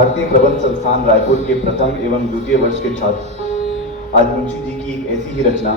भारतीय प्रबंध संस्थान रायपुर के प्रथम एवं द्वितीय वर्ष के छात्र आज मुंशी जी की एक ऐसी ही रचना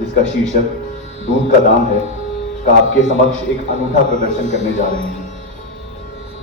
जिसका शीर्षक दूध का दाम है का आपके समक्ष एक अनूठा प्रदर्शन करने जा रहे हैं।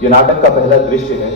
यह नाटक का पहला दृश्य है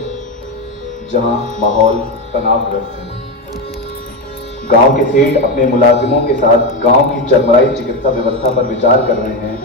जहां माहौल तनावग्रस्त है। गांव के सेठ अपने मुलाजिमों के साथ गांव की चरमराई चिकित्सा व्यवस्था पर विचार कर रहे हैं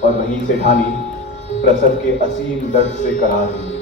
और वहीं सेठानी प्रसव के असीम दर्द से करा रही है।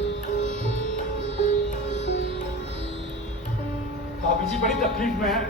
भाभी जी बड़ी तकलीफ में है।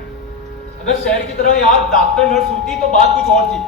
अगर शहर की तरह यहाँ डॉक्टर नर्स होती तो बात कुछ और थी।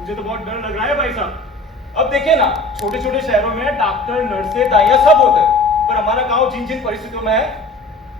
मुझे तो बहुत डर लग रहा है भाई साहब। अब देखिए ना, छोटे छोटे शहरों में डॉक्टर नर्सें दाइयां सब होते हैं, पर हमारा गांव जिन जिन परिस्थितियों में है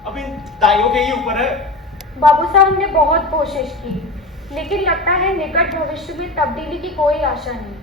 अब इन दाइयों के ही ऊपर है। बाबू साहब, हमने बहुत कोशिश की, लेकिन लगता है निकट भविष्य में तब्दीली की कोई आशा नहीं।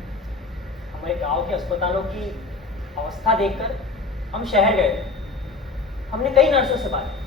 हमारे गांव के अस्पतालों की अवस्था देखकर हम शहर गए। हमने कई नर्सों से बात की,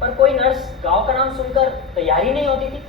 पर कोई नर्स गांव का नाम सुनकर तैयार ही नहीं होती थी।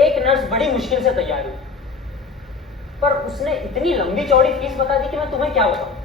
एक नर्स बड़ी मुश्किल से तैयार हुई, पर उसने इतनी लंबी चौड़ी फीस बता दी कि मैं तुम्हें क्या बताऊं।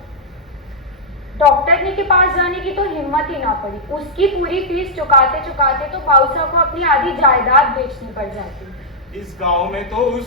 डॉक्टर के पास जाने की तो हिम्मत ही ना पड़ी। उसकी पूरी फीस चुकाते चुकाते तो बाबू साहब को अपनी आधी जायदाद बेचनी पड़ जाती। इस गांव में तो उस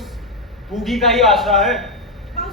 भूगी का ही आसरा है। बाबू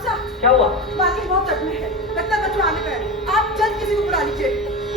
साहब, क्या हुआ? बाकी बहुत तकलीफ है, लगता है बच्चों आने का है। आप जल्द किसी को बुला लीजिए।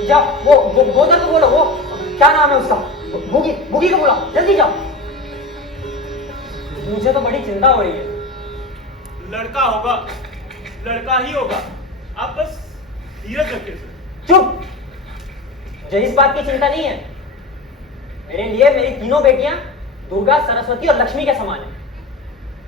जाओ, वो गोदर को बोलो। वो क्या नाम है उसका? भूगी को बुला, जल्दी जाओ। मुझे तो बड़ी चिंता हो रही है। लड़का होगा, लड़का ही होगा। आप बस धीरज रखिए सर। चुप! मुझे इस बात की चिंता नहीं है। मेरे लिए मेरी तीनों बेटियां दुर्गा, सरस्वती और लक्ष्मी के समान है।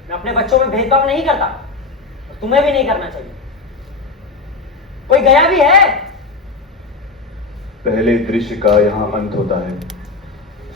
मैं अपने बच्चों में भेदभाव नहीं करता, और तुम्हें भी नहीं करना चाहिए। कोई गया भी है? पहले दृश्य का यहाँ अंत होता है।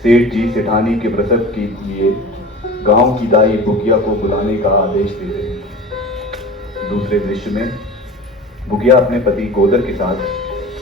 सेठ जी सेठानी के प्रसव के लिए गांव की दाई बुगिया को बुलाने का आदेश देते हैं। दूसरे दृश्य में बुगिया अपने पति गोदर के साथ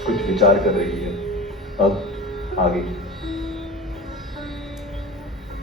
कुछ विचार कर रही है। अब आगे।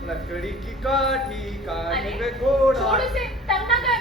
लकड़ी की काठी काठी पे घोड़ा। छोड़ उसे, तंग ना कर।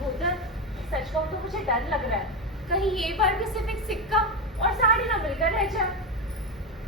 गोदर, सच कहूं तो मुझे डर लग रहा है, कहीं ये बार भी सिर्फ एक सिक्का और साड़ी ना मिलकर रह जाए।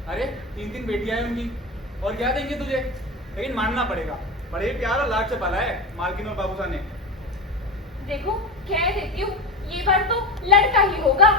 अरे 3 बेटियां हैं उनकी, और क्या देंगे तुझे? लेकिन मानना पड़ेगा, बड़े प्यार और लाड से पाला है मालकिन और बाबू साहब ने। देखो, कह देती हूँ, ये बार तो लड़का ही होगा।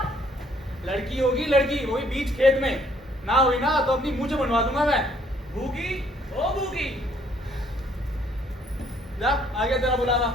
लड़की होगी, लड़की वही बीच खेत में। ना हुई ना तो अपनी मुंह से बनवा दूंगा मैं। भूगी, ओ भूगी, जा, आ गया तेरा बुलावा।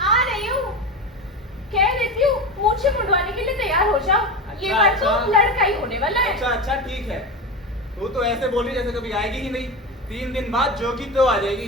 आ रही हूँ। कह देती हूँ, मुझे मुंडवाने के लिए तैयार हो जाओ। ये बार तो लड़का ही होने वाला है। अच्छा ठीक है। तू तो ऐसे बोल रही जैसे कभी आएगी ही नहीं। 3 दिन बाद जो की तो आ जाएगी,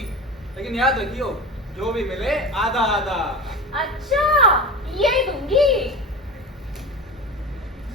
लेकिन याद रखियो, जो भी मिले आधा आधा। अच्छा, यही दूंगी।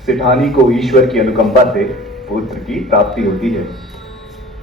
सेठानी को ईश्वर की अनुकंपा से पुत्र की प्राप्ति होती है,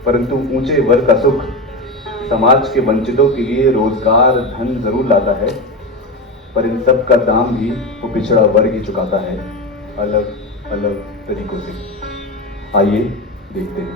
परंतु ऊंचे वर्ग का सुख समाज के वंचितों के लिए रोजगार, धन जरूर लाता है, पर इन सब का दाम भी वो पिछड़ा वर्ग ही चुकाता है, अलग अलग तरीकों से। आइए देखते हैं।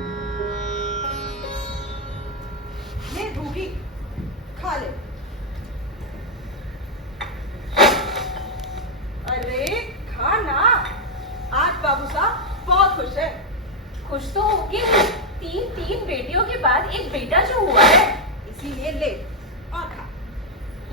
ले भूगी, खा ले। अरे खा ना, आज बाबू साहब बहुत खुश है। खुश तो होगी, 3 बेटियों के बाद एक बेटा जो हुआ है, इसीलिए ले और खा।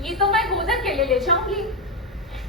ये तो मैं गोदर के लिए ले जाऊंगी।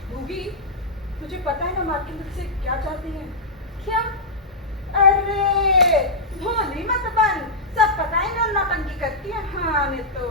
भूगी, तुझे पता है ना मालकिन तुझसे क्या चाहती है? क्या? अरे भोली मत बन, सब पता है ना नौटंकी करती है। हाँ ने तो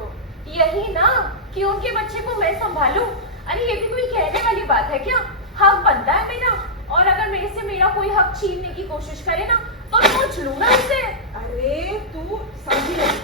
यही ना कि उनके बच्चे को मैं संभालूं। अरे ये भी कोई कहने वाली बात है क्या? हक बनता है मेरा, और अगर मेरे से मेरा कोई हक छीनने की कोशिश करे ना तो पूछ लूं ना उसे। अरे तू समझी नहीं,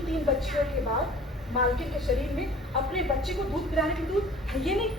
3 बच्चियों के बाद मालकिन के शरीर में अपने बच्चे को दूध पिलाने की दूध है ये नहीं।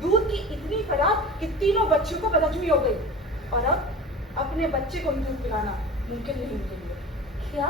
दूध की इतनी फराक कि तीनों बच्चियों को बदहजमी हो गई, और अब अपने बच्चे को ही दूध पिलाना मुमकिन नहीं उनके लिए। क्या?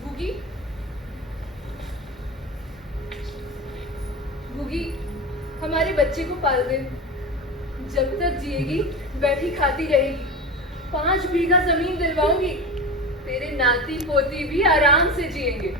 भूगी, भूगी, हमारे बच्चे को पाल दे। जब तक जिएगी बैठी खाती रहेगी। 5 बीघा जमीन दिलवाऊंगी, तेरे नाती पोती भी आराम से जिएंगे।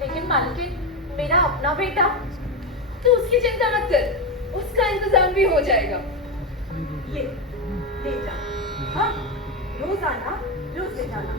लेकिन मालकिन, मेरा अपना बेटा। तू उसकी चिंता मत कर, उसका इंतजाम भी हो जाएगा। ये ले जा। हाँ, रोज आना, रोज ले जाना।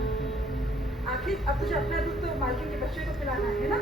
आखिर अब तुझे अपना दूध तो मालकिन के बच्चे को पिलाना है ना?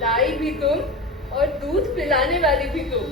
दाई भी तुम और दूध पिलाने वाली भी तुम।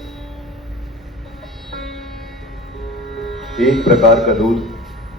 एक प्रकार का दूध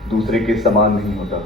दूसरे के समान नहीं होता।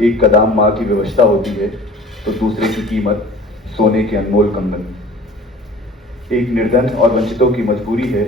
एक कदाम माँ की व्यवस्था होती है तो दूसरे की कीमत सोने के अनमोल कंगन। एक निर्धन और वंचितों की मजबूरी है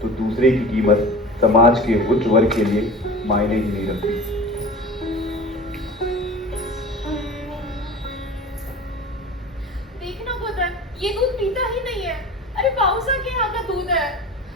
तो दूसरे की कीमत समाज के उच्च वर्ग के लिए मायने ही नहीं रखती। देखना गोदन, ये दूध पीता ही नहीं है। अरे पाउसा के यहाँ का दूध है।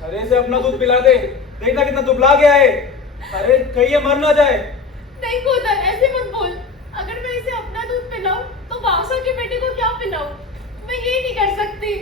अरे इसे अपना दूध पिला दे, देखना कितना दुबला गया है। अरे कहीं ये मर ना जाए। नहीं गोदन, ऐसे मत बोल। अगर मैं इसे अपना दूध पिलाऊं तो पाउसा के बेटे को क्या पिलाऊं? मैं ये नहीं कर सकती।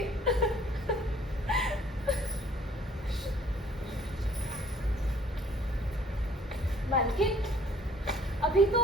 मालकिन, अभी तो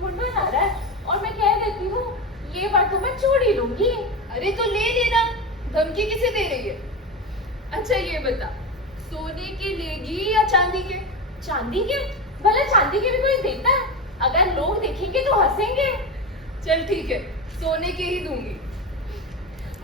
मुंडन आ रहा है और मैं कह देती हूँ ये बार तो मैं छोड़ ही लूंगी। अरे तो ले लेना, धमकी किसे दे रही है? अच्छा ये बता, सोने के लेगी या चांदी के? चांदी के? भला चांदी के भी कोई देता है? अगर लोग देखेंगे तो हंसेंगे। चल ठीक है, सोने के ही दूंगी।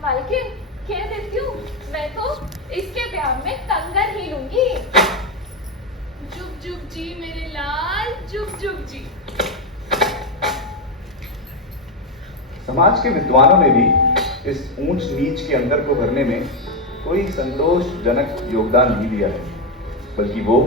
मालकिन, कह देती हूँ मैं तो इसके ब्याह में कंगन ही लूंगी। जुग जुग जी मेरे लाल, जुग जुग जी। समाज के विद्वानों ने भी इस ऊंच नीच के अंतर को भरने में कोई संतोषजनक योगदान नहीं दिया है, बल्कि वो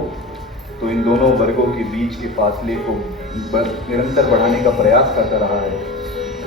तो इन दोनों वर्गों के बीच के फासले को निरंतर बढ़ाने का प्रयास करता रहा है,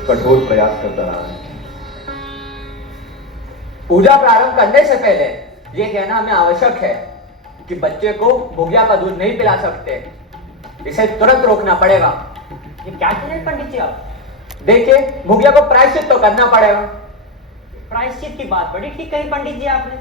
कठोर प्रयास करता रहा है। पूजा प्रारंभ करने से पहले ये कहना हमें आवश्यक है कि बच्चे को भुगिया का दूध नहीं पिला सकते, इसे तुरंत रोकना पड़ेगा। ये क्या कह रहे हैं पंडित जी आप? देखिए, भुगिया को प्रायश्चित तो करना पड़ेगा। प्रायश्चित की बात बड़ी ठीक कही पंडित जी आपने।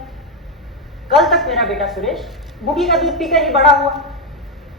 कल तक मेरा बेटा सुरेश भुगी का दूध पीकर ही बड़ा हुआ,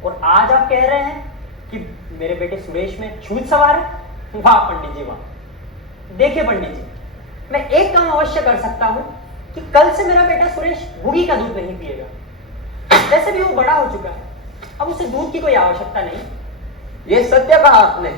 और आज आप कह रहे हैं कि मेरे बेटे सुरेश में छूत सवार है। वाह पंडित जी वाह। देखिए पंडित जी, मैं एक काम अवश्य कर सकता हूँ कि कल से मेरा बेटा सुरेश भुगी का दूध नहीं पिएगा। वैसे भी वो बड़ा हो चुका है, अब उसे दूध की कोई आवश्यकता नहीं। ये सत्य कहा आपने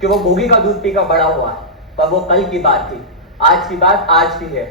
कि वो भुगी का दूध पीकर बड़ा हुआ है, पर वो कल की बात थी, आज की बात आज की है।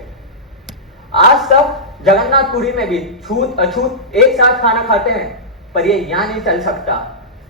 आज तक जगन्नाथपुरी में भी छूत अछूत एक साथ खाना खाते हैं, पर ये यहाँ नहीं चल सकता।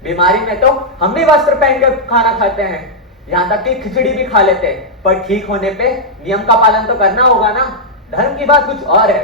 बीमारी में तो हम भी वस्त्र पहन कर खाना खाते हैं, यहाँ तक कि खिचड़ी भी खा लेते हैं, पर ठीक होने पे नियम का पालन तो करना होगा ना। धर्म की बात कुछ और है।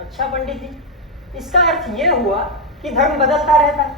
अच्छा पंडित जी, इसका अर्थ ये हुआ कि धर्म बदलता रहता है,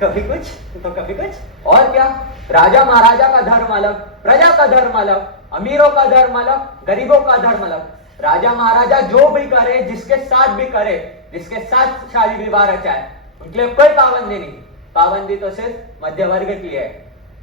कभी कुछ तो कभी कुछ। और क्या, राजा महाराजा का धर्म अलग, प्रजा का धर्म अलग, अमीरों का धर्म अलग, गरीबों का धर्म अलग। राजा महाराजा जो भी करे, जिसके साथ भी करे, जिसके साथ शादी विवाह रचाए, उनके लिए कोई पाबंदी नहीं। पाबंदी तो सिर्फ मध्य वर्ग की है।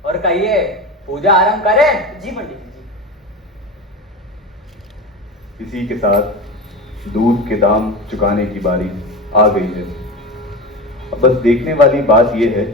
और कहिए, पूजा आरंभ करें? जी पंडित जी। इसी के साथ दूध के दाम चुकाने की बारी आ गई है। अब बस देखने वाली बात यह है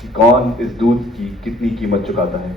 कि कौन इस दूध की कितनी कीमत चुकाता है।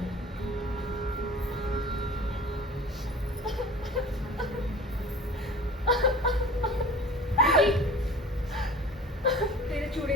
तेरे चूड़े।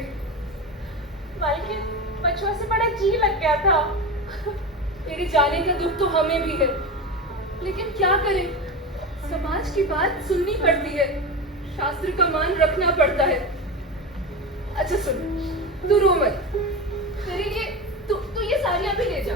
मालकिन, बचवा से बड़ा जी लग गया था। तेरे जाने का दुख तो हमें भी है, लेकिन क्या करें, समाज की बात सुननी पड़ती है, शास्त्र का मान रखना पड़ता है। अच्छा सुन, तू रो मत, तेरे लिए तू ये साड़ियाँ भी ले जा।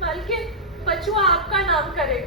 मालकिन, बचवा आपका नाम करे,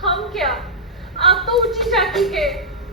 हम क्या? आप तो ऊंची जाति के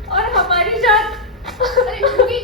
और हमारी जात। अरे भूमि,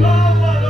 गाँव वालों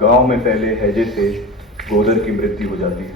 गांव में फैले हैजे से गोदर की मृत्यु हो जाती है,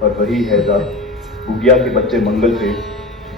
और वही हैजा गुगिया के बच्चे मंगल से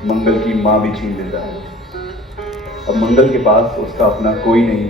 मंगल की माँ भी छीन लेता है। अब मंगल के पास उसका अपना कोई नहीं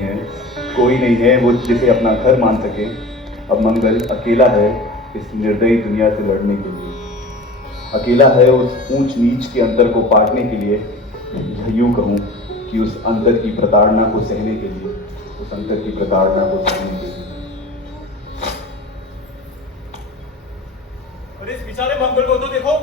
है वो जिसे अपना घर मान सके। अब मंगल अकेला है इस निर्दयी दुनिया से लड़ने के लिए, अकेला है उस ऊंच नीच के अंतर को पाटने के लिए, या यूं कहूं कि उस अंतर की प्रताड़ना को सहने के लिए, उस अंतर की प्रताड़ना को सहने के लिए। और इस बेचारे मंगल को तो देखो,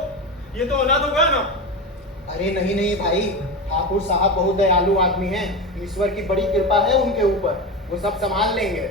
ये तो अनाथ हो गया ना। अरे नहीं नहीं भाई, ठाकुर साहब बहुत दयालु आदमी हैं, ईश्वर की बड़ी कृपा है उनके ऊपर, वो सब संभाल लेंगे।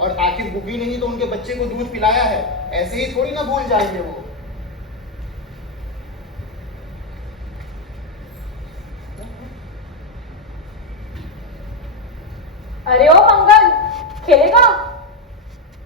और आखिर गुगी ने ही तो उनके बच्चे को दूध पिलाया है, ऐसे ही थोड़ी ना भूल जाएंगे वो। अरे ओ मंगल, खेलेगा?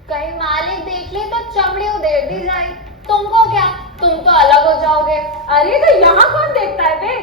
कहीं मालिक देख ले तो चमड़ी उधेड़ दी जाए। तुमको क्या, तुम तो अलग हो जाओगे। अरे तो यहाँ कौन देखता है बे?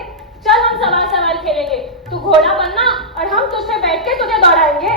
चल हम सवाल सवाल खेलेंगे, तू घोड़ा बनना और हम तुझसे बैठ के तुझे दौड़ाएंगे।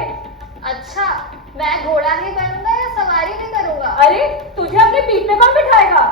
अच्छा, मैं घोड़ा ही बनूंगा या सवारी भी करूंगा? अरे तुझे अपने पीठ पे कौन बिठाएगा?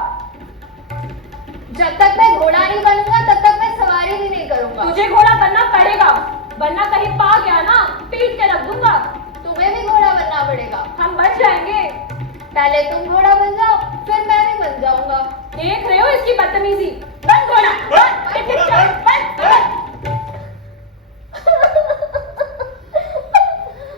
जब तक मैं घोड़ा नहीं बनूंगा तब तक मैं सवारी भी नहीं करूंगा। तुझे घोड़ा बनना पड़ेगा, वरना कहीं पा गया ना पीट के रख दूंगा। तुम्हें भी घोड़ा बनना पड़ेगा। हम बच जाएंगे। पहले तुम घोड़ा बन जाओ, फिर मैं भी बन जाऊंगा। देख रहे हो इसकी बदतमीजी? बन घोड़ा, बन।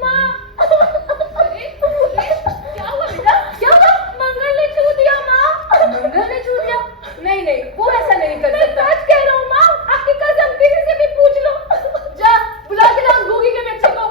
माँ, अरे क्या हुआ बेटा? क्या हुआ? मंगल ने छू दिया माँ। मंगल ने छू दिया? नहीं नहीं, वो ऐसा नहीं कर सकता। मैं सच कह रहा हूँ माँ, आपकी कसम, किसी से भी पूछ लो। जा बुला के लाओ गोगी के बच्चे को।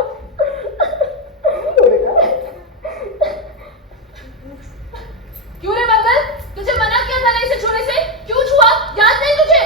क्यों रे मंगल, तुझे मना किया था ना इसे छूने से, क्यों छुआ? याद नहीं तुझे?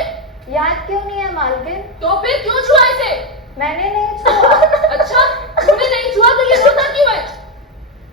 याद क्यों नहीं है मालकिन? तो फिर क्यों छुआ इसे? मैंने नहीं छुआ। अच्छा, तूने नहीं छुआ तो ये रोता क्यों है?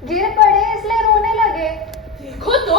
गिर पड़े इसलिए रोने लगे। देखो तो,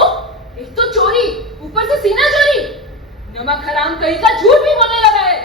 एक तो चोरी, ऊपर से सीना चोरी। नमक हराम कहीं का झूठ भी बोलने लगा है।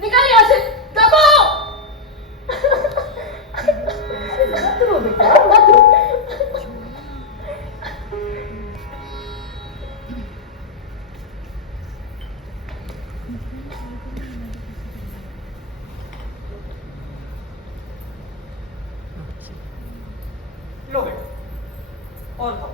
निकल यहाँ से, दबाओ। मत रो बेटा, मत रो। लो बेटा, और खाओ।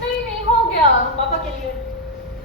नहीं नहीं, हो गया। पापा के लिए।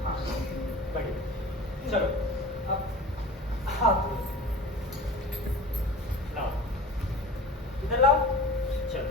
हाँ, बढ़िया। चलो, अब हाथ धो। लाओ, इधर लाओ। चलो,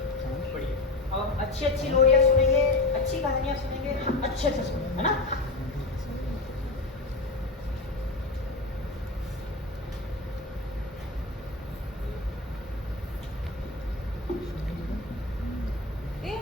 बढ़िया। और अच्छी अच्छी लोरियां सुनेंगे, अच्छी कहानियां सुनेंगे, अच्छे से सुनेंगे, है ना? ए,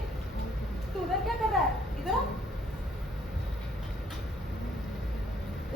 तू उधर क्या कर रहा है? इधर आ।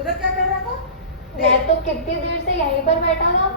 उधर क्या कर रहा था? मैं तो कितनी देर से यहीं पर बैठा था।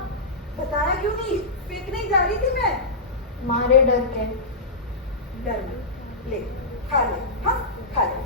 बताया क्यों नहीं? पिकनिक जा रही थी मैं। मारे डर के। डर में ले, खा ले, हाँ खा ले।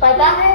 पता है,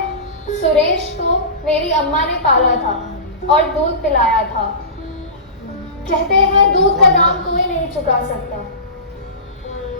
सुरेश को मेरी अम्मा ने पाला था और दूध पिलाया था। कहते हैं दूध का दाम कोई नहीं चुका सकता,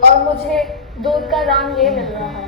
और मुझे दूध का दाम ये मिल रहा है।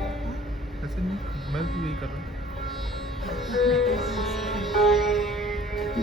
ऐसे नहीं, मैं भी यही कर रहा हूँ।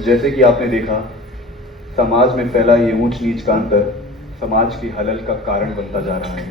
जैसे कि आपने देखा, समाज में फैला ये ऊंच नीच का अंतर समाज की हलल का कारण बनता जा रहा है।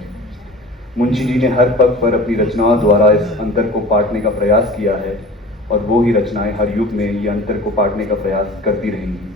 मुंशी जी ने हर पग पर अपनी रचनाओं द्वारा इस अंतर को पाटने का प्रयास किया है, और वो ही रचनाएं हर युग में ये अंतर को पाटने का प्रयास करती रहेंगी।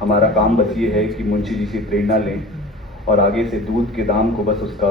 हमारा काम बस ये है कि मुंशी जी से प्रेरणा लें और आगे से दूध के दाम को बस उसका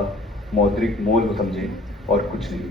मौद्रिक मोल को समझें, और कुछ नहीं।